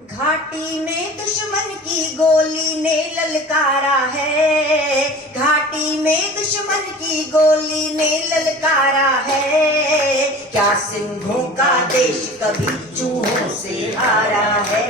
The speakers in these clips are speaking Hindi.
घाटी में दुश्मन की गोली ने ललकारा है, घाटी में दुश्मन की गोली ने ललकारा है। क्या सिंहों का देश कभी चूहों से हारा है,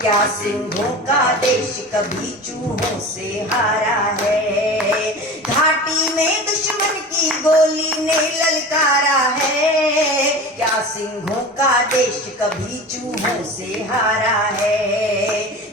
क्या सिंहों का देश कभी चूहों से हारा है। घाटी में दुश्मन की गोली ने ललकारा है, क्या सिंहों का देश कभी चूहों से हारा है।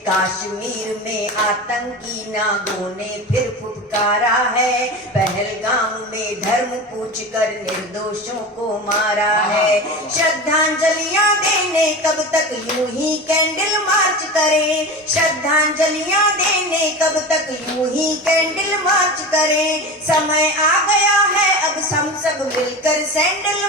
कश्मीर में आतंकी नागों ने फिर फुफकारा है, पहलगाम में धर्म पूछ कर निर्दोषों को मारा है। श्रद्धांजलियां देने कब तक यूं ही कैंडल मार्च करें, श्रद्धांजलियां देने कब तक यूं ही कैंडल मार्च करें। समय आ गया है अब हम सब मिलकर सैंडल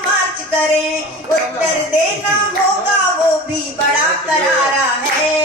मार्च करें। उत्तर देना होगा वो भी बड़ा करारा है,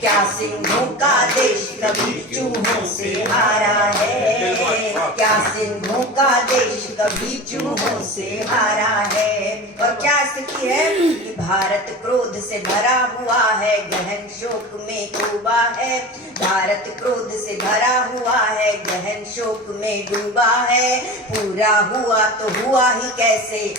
क्या सिंहों का देश कभी चूहों से हारा है, क्या सिंहों का देश कभी चूहों से हारा है। और क्या स्थिति है कि भारत क्रोध से भरा हुआ है, गहन शोक में डूबा है। भारत क्रोध से भरा हुआ है, गहन शोक में डूबा है। पूरा हुआ तो हुआ ही कैसे,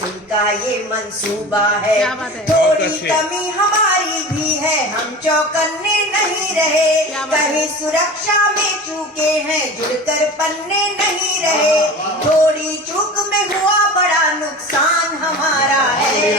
उनका ये मंसूबा है। थोड़ी कमी हमारी भी है, हम चौकन्ने नहीं रहे, कहीं सुरक्षा में चूके हैं जुड़कर पन्ने नहीं रहे। थोड़ी चूक में हुआ बड़ा नुकसान हमारा है,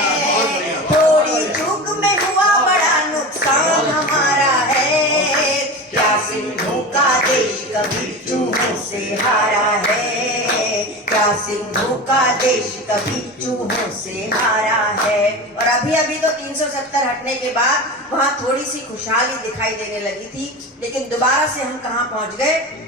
थोड़ी चूक में हुआ बड़ा नुकसान हमारा है। क्या सिंहों का देश कभी चूहों से हारा है, क्या सिंहों का देश कभी चूहों से हारा है। और अभी अभी तो 370 हटने के बाद वहां थोड़ी सी खुशहाली दिखाई देने लगी थी, लेकिन दोबारा से हम कहां पहुंच गए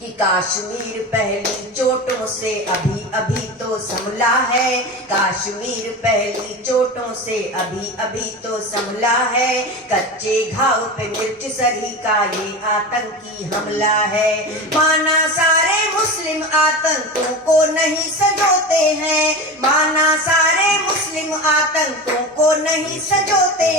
कि कश्मीर पहली चोटों से अभी अभी तो संभला है, कश्मीर पहली चोटों से अभी अभी तो संभला है। कच्चे घाव पे मिर्च सरी का ये आतंकी हमला है। माना सारे मुस्लिम आतंकों को नहीं सजोते हैं, माना सारे मुस्लिम आतंकों को नहीं सजोते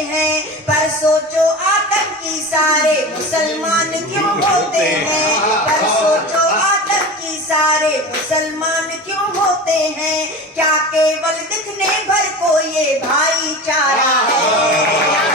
हैं, पर सोचो आतंकी सारे मुसलमान क्यों होते हैं, पर सोचो आतंकी सारे मुसलमान क्यों होते हैं। क्या केवल दिखने भर को ये भाईचारा है,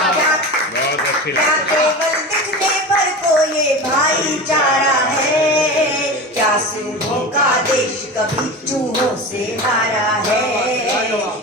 क्या केवल दिखने भर को ये भाईचारा है। क्या सिंहों का देश कभी चूहों से हारा है,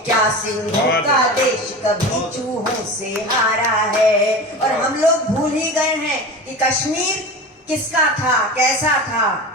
क्या सिंहों का देश कभी चूहों से हारा है। और हम लोग भूल ही गए हैं कि कश्मीर किसका था, कैसा था।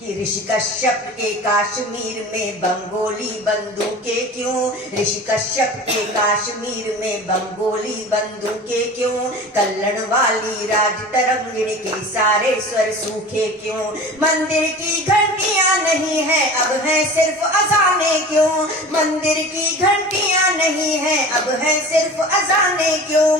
कि ऋषि कश्यप के कश्मीर में बंगोली बंदूकें क्यों, ऋषि कश्यप के कश्मीर में बंगोली बंदूकें क्यों, कल्लण वाली राज तरंगिणी के सारे स्वर सूखे क्यों। मंदिर की घंटियां नहीं है अब है सिर्फ अजाने क्यों, मंदिर की घंटियां नहीं है अब है सिर्फ अजाने क्यों,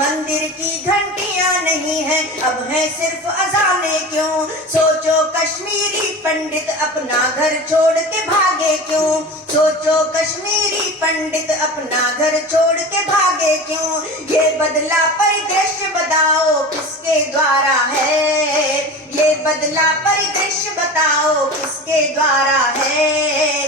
मंदिर की घंटियां नहीं है अब है सिर्फ अजाने क्यों। सोचो कश्मीरी पंडित अपना घर छोड़ के भागे क्यों, सोचो कश्मीरी पंडित अपना घर छोड़ के भागे क्यों। ये बदला परिदृश्य बताओ किसके द्वारा है, ये बदला परिदृश्य बताओ किसके द्वारा है।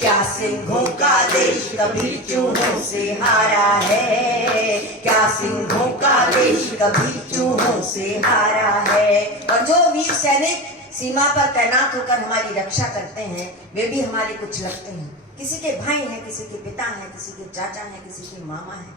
क्या सिंहों का देश कभी चूहों से हारा है, क्या सिंहों का देश कभी चूहों से हारा है। और जो वीर सैनिक सीमा पर तैनात होकर हमारी रक्षा करते हैं वे भी हमारे कुछ लगते हैं। किसी के भाई हैं, किसी के पिता हैं, किसी के चाचा हैं, किसी के मामा हैं।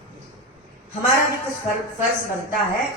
हमारा भी कुछ फर्ज बनता है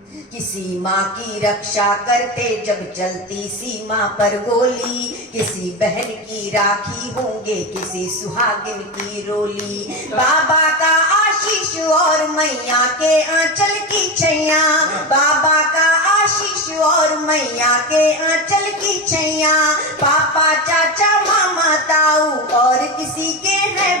कि सीमा की रक्षा करते जब चलती सीमा पर गोली, किसी बहन की राखी होंगे किसी सुहागिन की रोली। बाबा का आशीष और मैया के आंचल की छैया, बाबा का आशीष और मैया के आंचल की छैया। पापा चाचा मामा ताऊ और किसी के हैं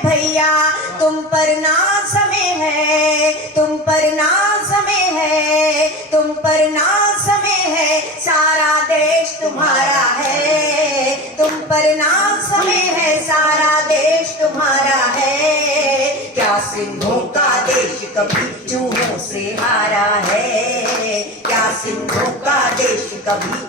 भैया, तुम पर नाज समय है, तुम पर नाज समय है, तुम पर नाज समय है। सारा देश तुम्हारा है, तुम पर नाज समय है, सारा देश तुम्हारा है। क्या सिंहों का देश कभी चूहों से हारा है, क्या सिंधों का देश कभी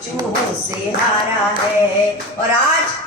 चूहों से हारा है। और आज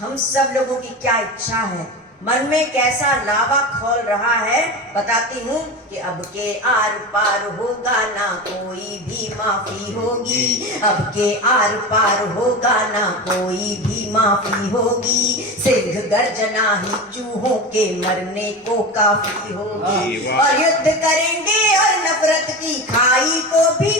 हम सब लोगों की क्या इच्छा है, मन में कैसा लावा खोल रहा है, बताती हूँ कि अब के आर पार होगा ना कोई भी माफी होगी, अब के आर पार होगा ना कोई भी माफी होगी। सिंह गर्जना ही चूहों के मरने को काफी होगी। और युद्ध करेंगे और नफरत की खाई को भी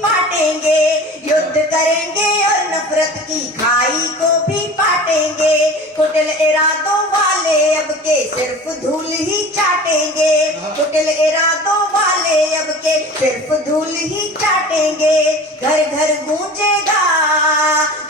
पाटेंगे, युद्ध करेंगे और नफरत की खाई को भी पाटेंगे। कुटिल इरादों वाले अब के सिर्फ धूल ही चाटेंगे, कुटिल इरादों वाले अब के सिर्फ धूल ही चाटेंगे। घर घर गूंजेगा,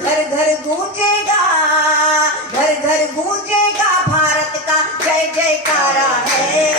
घर घर गूंजेगा, घर घर गूंजेगा भारत का जय जयकारा है,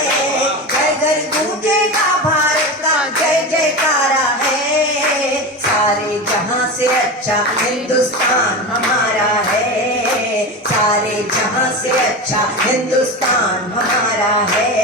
घर घर गूंजेगा भारत का जय जयकारा है। सारे जहां से अच्छा हिंदुस्तान हमारा है, सारे जहां से अच्छा हिंदुस्तान हमारा है।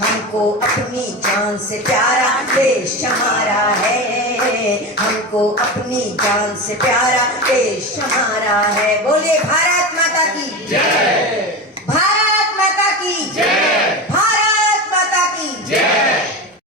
हमको अपनी जान से प्यारा देश हमारा है, हमको अपनी जान से प्यारा देश हमारा है। बोलिए भारत माता की जय।